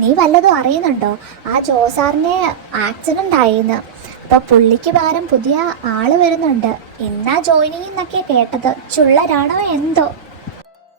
നീ വല്ലതും അറിയുന്നുണ്ടോ? ആ ജോസാറിന് ആക്സിഡന്റ് ആയിന്ന്. അപ്പൊ പുള്ളിക്ക് പകരം പുതിയ ആള് വരുന്നുണ്ട്. എന്നാ ജോയിനിങ് എന്നൊക്കെ കേട്ടത്. ചുള്ളരാണോ എന്തോ,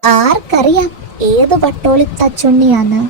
ആർക്കറിയാം ഏത് വട്ടോളി തച്ചുണ്ണിയാന്ന്.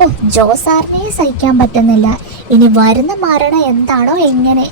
ഓ, ജോസാറിനെ സഹിക്കാൻ പറ്റുന്നില്ല. ഇനി വരുന്ന മരണം എന്താണോ എങ്ങനെ.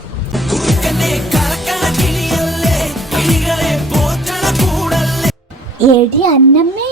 എടി അന്നമ്മേ,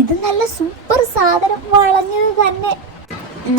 ഇത് നല്ല സൂപ്പർ സാധനം. വളഞ്ഞത് തന്നെ.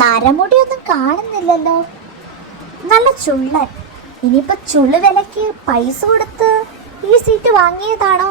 നരമുടിയൊന്നും കാണുന്നില്ലല്ലോ. നല്ല ചുള്ളൻ. ഇനിയിപ്പോ ചുള്ളു വിലക്ക് പൈസ കൊടുത്ത് ഈ സീറ്റ് വാങ്ങിയതാണോ?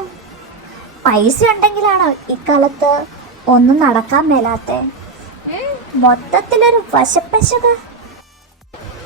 പൈസ ഉണ്ടെങ്കിലാണോ ഇക്കാലത്ത് ഒന്നും നടക്കാൻ മേലാത്തെ? മൊത്തത്തിലൊരു വശപ്പശക.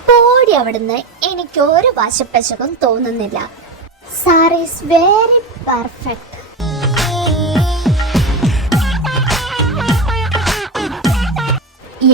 പോടി അവിടുന്ന്. എനിക്കൊരു വശപ്പശകം തോന്നുന്നില്ല. Sir is very perfect.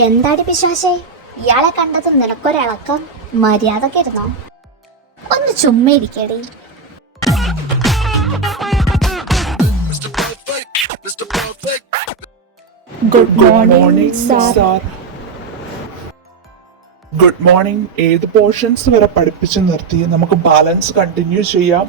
എന്താടി പിശാശേ, ഇയാളെ കണ്ടത് നിനക്കൊരിളക്കം? മര്യാദക്ക് ഇരുന്നോ. ഒന്ന് ചുമ്മാ ഇരിക്കടി. Good morning sir. Good morning. ഏത് പോർഷൻസ് വരെ പഠിപ്പിച്ചു നിർത്തി? നമുക്ക് ബാലൻസ് കണ്ടിന്യൂ ചെയ്യാം.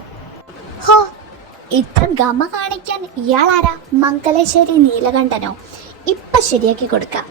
ഹോ, ഇത്ര ഗമ കാണിക്കാൻ ഇയാളാരാ? മംഗലശ്ശേരി നീലകണ്ഠനോ? ഇപ്പൊ ശരിയാക്കി കൊടുക്കാം.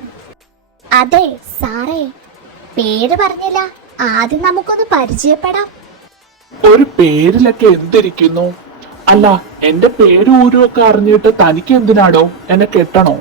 അതെ സാറേ, പേര് പറഞ്ഞില്ല. ആദ്യം നമുക്കൊന്ന് പരിചയപ്പെടാം. ഒരു പേരിലൊക്കെ എന്തിരിക്കുന്നു? അല്ല, എന്റെ പേര് ഊരുമൊക്കെ അറിഞ്ഞിട്ട് തനിക്ക് എന്തിനാടോ എന്നെ കെട്ടണോ?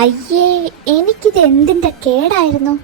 അയ്യേ, എനിക്കിത് എന്തിന്റെ കേടായിരുന്നു.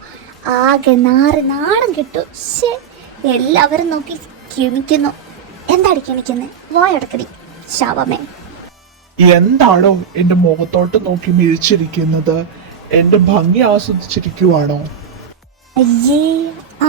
ആകെ നാണം കിട്ടു. എല്ലാവരും നോക്കി കിണിക്കുന്നു. എന്താടി കിണിക്കുന്നേ? വായടക്കടി ശവമേ. എന്താണോ എന്റെ മുഖത്തോട്ട് നോക്കി മിഴിച്ചിരിക്കുന്നത്? എന്റെ ഭംഗി ആസ്വദിച്ചിരിക്കുവാണോ? അയ്യേ,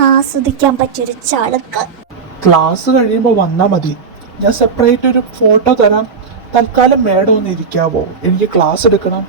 ആസ്വദിക്കാൻ പറ്റിയൊരു ചളുക്ക്. ക്ലാസ് കഴിയുമ്പോ വന്നാ മതി. ഞാൻ സെപ്പറേറ്റ് ഒരു ഫോട്ടോ തരാം. തൽക്കാലം മേഡം ഒന്ന് ഇരിക്കാവോ? എനിക്ക് ക്ലാസ് എടുക്കണം.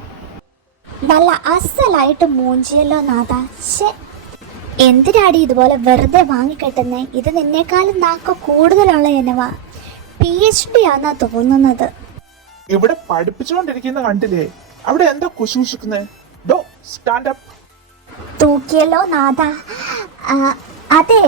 നല്ല അസലായിട്ട് മൂഞ്ചിയല്ലോ നാഥ. എന്തിനാടി ഇതുപോലെ വെറുതെ വാങ്ങിക്കെട്ടുന്നേ? ഇത് നിന്നേക്കാളും നാക്ക് കൂടുതലുള്ള എന്നവാ. PhD ആന്നാ തോന്നുന്നത്. ഇവിടെ പഠിപ്പിച്ചുകൊണ്ടിരിക്കുന്ന കണ്ടില്ലേ? അവിടെ എന്താ കുശുകുശുക്കുന്നേ? ഡോ സ്റ്റാൻഡ് അപ്പ്. തൂക്കിയല്ലോ നാഥ. അതെ,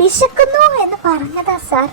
വിശക്കുന്നു എന്ന് പറഞ്ഞതാ സാർ.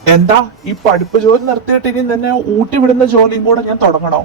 എന്താ ഈ പഠിപ്പ് ജോലി നിർത്തിയിട്ട് ഇനി നിന്നെ ഊട്ടി വിടുന്ന ജോലിയും കൂടെ ഞാൻ തുടങ്ങണോ?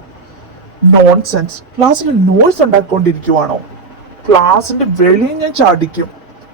നോൺസെൻസ്. ക്ലാസ്സിൽ നോയ്സ് ഉണ്ടാക്കിക്കൊണ്ടിരിക്കുവാണോ? ക്ലാസിന്റെ വെളിയിൽ ഞാൻ ചാടിക്കും.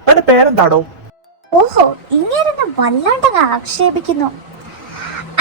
എന്റെ പേരെന്താടോ? ഓഹോ, ഇങ്ങനെ വല്ലാണ്ടങ്ങ് ആക്ഷേപിക്കുന്നു.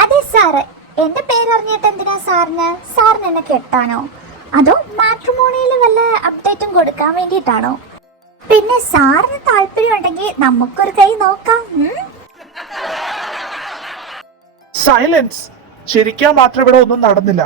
അതെ സാറ്, എന്റെ പേരറിഞ്ഞിട്ട് എന്തിനാ സാറിന്? സാറിന് എന്നെ കെട്ടാനോ? അതോ മാട്രിമോണിയിൽ വല്ല അപ്ഡേറ്റും കൊടുക്കാൻ വേണ്ടിയിട്ടാണോ? പിന്നെ സാറിന് താല്പര്യം ഉണ്ടെങ്കിൽ നമുക്കൊരു കൈ നോക്കാം. സൈലൻസ്. ചിരിക്കാൻ മാത്രം ഇവിടെ ഒന്നും നടന്നില്ല.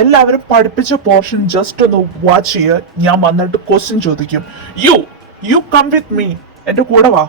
എല്ലാവരും പഠിപ്പിച്ച പോർഷൻ ജസ്റ്റ് ഒന്ന് വാച്ച് ചെയ്യുക. ഞാൻ വന്നിട്ട് ക്വസ്റ്റ്യൻ ചോദിക്കും. You come with me. എന്റെ കൂടെ വാ.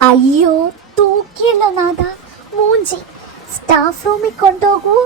അയ്യോ, തൂക്കിയല്ലോ നാഥ. മൂഞ്ചി. സ്റ്റാഫ് റൂമിൽ കൊണ്ടുപോകൂ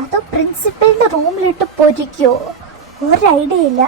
അതോ പ്രിൻസിപ്പലിന്റെ റൂമിലിട്ട് പൊരിക്കോ? ഒരു ഐഡിയ ഇല്ല.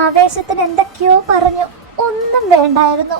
ആവേശത്തിന് എന്തൊക്കെയോ പറഞ്ഞു. ഒന്നും വേണ്ടായിരുന്നു.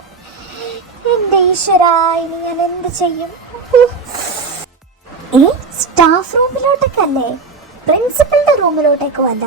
എന്റെ ഈശ്വര, ഇനി ഞാൻ എന്ത് ചെയ്യും? സ്റ്റാഫ് റൂമിലോട്ടേക്കല്ലേ, പ്രിൻസിപ്പലിന്റെ റൂമിലോട്ടേക്കും അല്ല.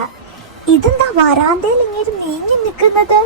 ഇതെന്താ വരാന്തയിൽ ഇങ്ങനെ നീങ്ങി നിൽക്കുന്നത്?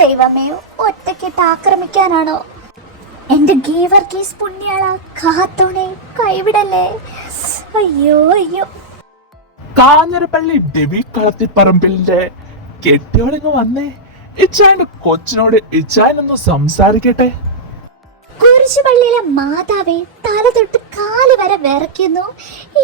ദൈവമേ, ഒറ്റക്കിട്ട് ആക്രമിക്കാനാണോ? എന്റെ ഗീവർഗീസ് പുണ്യാള, കാത്തോണെ, കൈവിടല്ലേ. അയ്യോ അയ്യോ. കാഞ്ഞിരപ്പള്ളി ഡെവി കളത്തിപ്പറമ്പിന്റെ കെട്ടിയോളിങ് വന്നേ. ഇച്ചായന്റെ കൊച്ചിനോട് ഇച്ചായനൊന്ന് സംസാരിക്കട്ടെ. കുരിശുപള്ളിയിലെ മാതാവേ, തല തൊട്ട് കാല് വരെ വിറയ്ക്കുന്നു.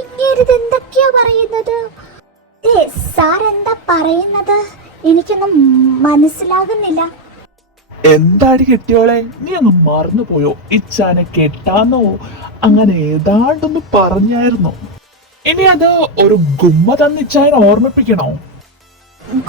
ഇങ്ങേരിത് എന്തൊക്കെയാ പറയുന്നത്? സാർ എന്താ പറയുന്നത്? എനിക്കൊന്നും മനസ്സിലാകുന്നില്ല. എന്താടി കെട്ടിയോളെ, നീ അങ്ങ് മറന്നുപോയോ? ഇച്ചാനെ കെട്ടാന്നോ അങ്ങനെ ഏതാണ്ടൊന്ന് പറഞ്ഞായിരുന്നു. ഇനി അത് ഒരു ഗുമ്മ തന്ന് ഇച്ചായനെ ഓർമ്മിപ്പിക്കണോ?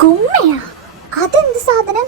ഗുമ്മയാ? അതെന്ത് സാധനം?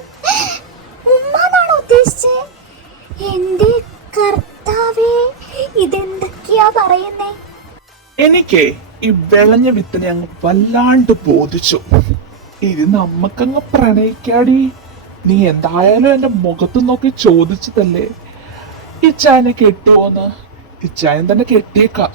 ഉമ്മാന്നാണോ ഉദ്ദേശിച്ചേ? എന്റെ കർത്താവേ, ഇതെന്തൊക്കെയാ പറയുന്നേ? എനിക്ക് ഈ വിളഞ്ഞ വിത്തിനെ അങ്ങ് വല്ലാണ്ട് ബോധിച്ചു. ഇത് നമ്മക്കങ്ങ് പ്രണയിക്കാടി. നീ എന്തായാലും എന്റെ മുഖത്ത് നോക്കി ചോദിച്ചതല്ലേ ഇച്ചായനെ കെട്ടുവോന്ന്. ഇച്ചായൻ തന്നെ കെട്ടിയേക്കാം.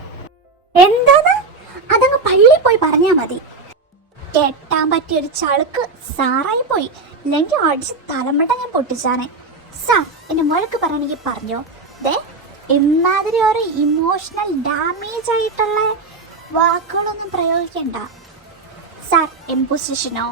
എന്താണ്? അതങ്ങ് പള്ളി പോയി പറഞ്ഞാ മതി. കെട്ടാൻ പറ്റിയൊരു ചളുക്ക് സാറായി പോയി, ഇല്ലെങ്കിൽ അടിച്ച് തലമുട്ട ഞാൻ പൊട്ടിച്ചാനെ. സാർ എന്നെ വഴക്ക് പറയണമെങ്കിൽ പറഞ്ഞോ. ദേ ഇമാതിരി ഒരു ഇമോഷണൽ ഡാമേജ് ആയിട്ടുള്ള വാക്കുകളൊന്നും പ്രയോഗിക്കണ്ട സാർ. ഇമ്പോസിഷനോ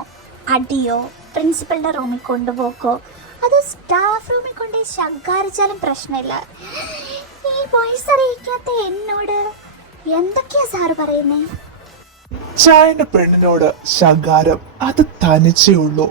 അടിയോ പ്രിൻസിപ്പലിന്റെ റൂമിൽ കൊണ്ടുപോക്കോ അത് സ്റ്റാഫ് റൂമിൽ കൊണ്ട് ശകാരിച്ചാലും പ്രശ്നമില്ല. ഈ വോയിസ് അറിയിക്കാത്ത എന്നോട് എന്തൊക്കെയാ സാറ് പറയുന്നേ? ചായന്റെ പെണ്ണിനോട് ശകാരം അത് തനിച്ചേ ഉള്ളൂ.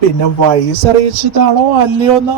പിന്നെ വയസ്സറിയിച്ചതാണോ അല്ലയോന്ന്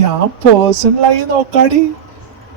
ഞാൻ പേഴ്സണലായി നോക്കാടി.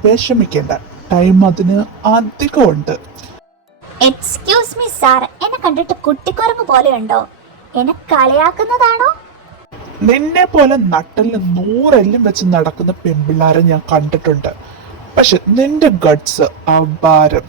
വിഷമിക്കണ്ട, ടൈം അതിന് അധികമുണ്ട്. എക്സ്ക്യൂസ് മീ സാർ, എന്നെ കണ്ടിട്ട് കുട്ടിക്കുറങ്ങ് പോലെയുണ്ടോ? എന്നെ കളിയാക്കുന്നതാണോ? നിന്നെ പോലെ നട്ടലിന് 100 എല്ലും വെച്ച് നടക്കുന്ന പെൺപിള്ളാരെ ഞാൻ കണ്ടിട്ടുണ്ട്. പക്ഷെ നിന്റെ ഗട്ട്സ് അപാരം.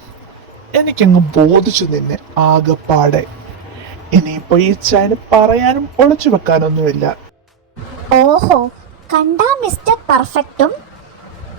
എനിക്കങ്ങ് ബോധിച്ചു നിന്നെ ആകെപ്പാടെ. ഇനിയിപ്പോ ഈ ചായന് പറയാനും ഒളിച്ചു വെക്കാനൊന്നുമില്ല. ഓഹോ, കണ്ടാ മിസ്റ്റർ പെർഫെക്റ്റും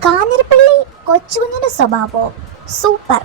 കാഞ്ഞിരപ്പള്ളി കൊച്ചുകുഞ്ഞിന്റെ സ്വഭാവവും സൂപ്പർ.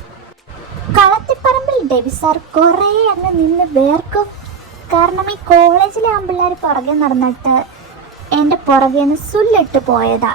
കളത്തിപ്പറമ്പിൽ ഡെവി സാർ കുറേ അങ്ങ് നിന്ന് വേർക്കും. കാരണം ഈ കോളേജിലെ ആമ്പിള്ളേർ പുറകെ നടന്നിട്ട് എൻ്റെ പുറകെ നിന്ന് സുല്ലിട്ട് പോയതാ.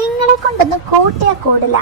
നിങ്ങളെ കൊണ്ടൊന്നും കൂട്ടിയാ കൂടില്ല.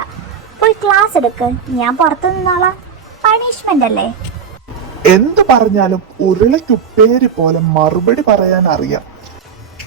പോയി ക്ലാസ് എടുക്ക്, ഞാൻ പുറത്തു നിന്നോളാം. പണിഷ്മെന്റ് അല്ലേ? എന്ത് പറഞ്ഞാലും ഉരുളയ്ക്കുപ്പേരി പോലെ മറുപടി പറയാൻ അറിയാം.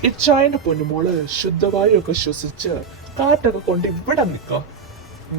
ഇച്ചായന്റെ പൊന്നുമോള് ശുദ്ധവായു ഒക്കെ ശ്വസിച്ച് കാറ്റൊക്കെ കൊണ്ട് ഇവിടെ നിൽക്കാം.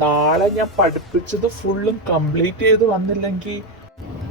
നാളെ ഞാൻ പഠിപ്പിച്ചത് ഫുള്ളും കംപ്ലീറ്റ് ചെയ്ത് വന്നില്ലെങ്കിൽ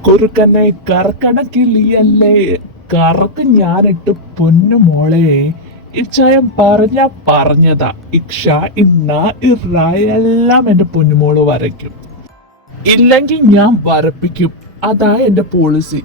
കുറുക്കനെ കറക്കണ കിളിയല്ലേ കറക്ക് ഞാനിട്ട് പൊന്നുമോളെ. ഇച്ചായം പറഞ്ഞതാ. ഇക്ഷ ഇന്ന ഇറായെല്ലാം എന്റെ പൊന്നുമോള് വരയ്ക്കും. ഇല്ലെങ്കിൽ ഞാൻ വരപ്പിക്കും. അതാ എന്റെ പോളിസി.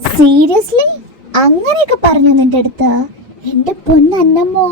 സീരിയസ്ലി അങ്ങനെയൊക്കെ പറഞ്ഞു നിന്റെ അടുത്ത്? എന്റെ പൊന്നമ്മോ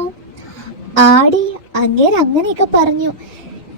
ആടി, അങ്ങേര് അങ്ങനെയൊക്കെ പറഞ്ഞു.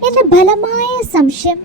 എന്റെ ബലമായ സംശയം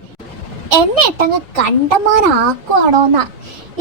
എന്നെ ഇട്ടങ്ങ് കണ്ടമാനാക്കുവാണോന്നാ.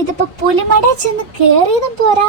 ഇതിപ്പോ പുലിമട ചെന്ന് കേറിയതും പോരാ,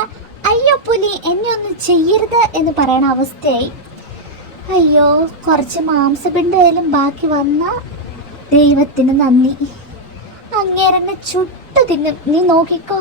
അയ്യോ പുലി എന്നെ ഒന്നും ചെയ്യരുത് എന്ന് പറയണ അവസ്ഥയായി. അയ്യോ, കുറച്ച് മാംസപിണ്ടയിലും ബാക്കി വന്ന ദൈവത്തിന് നന്ദി. അങ്ങേരെന്നെ ചുട്ടു തിന്നും, നീ നോക്കിക്കോ.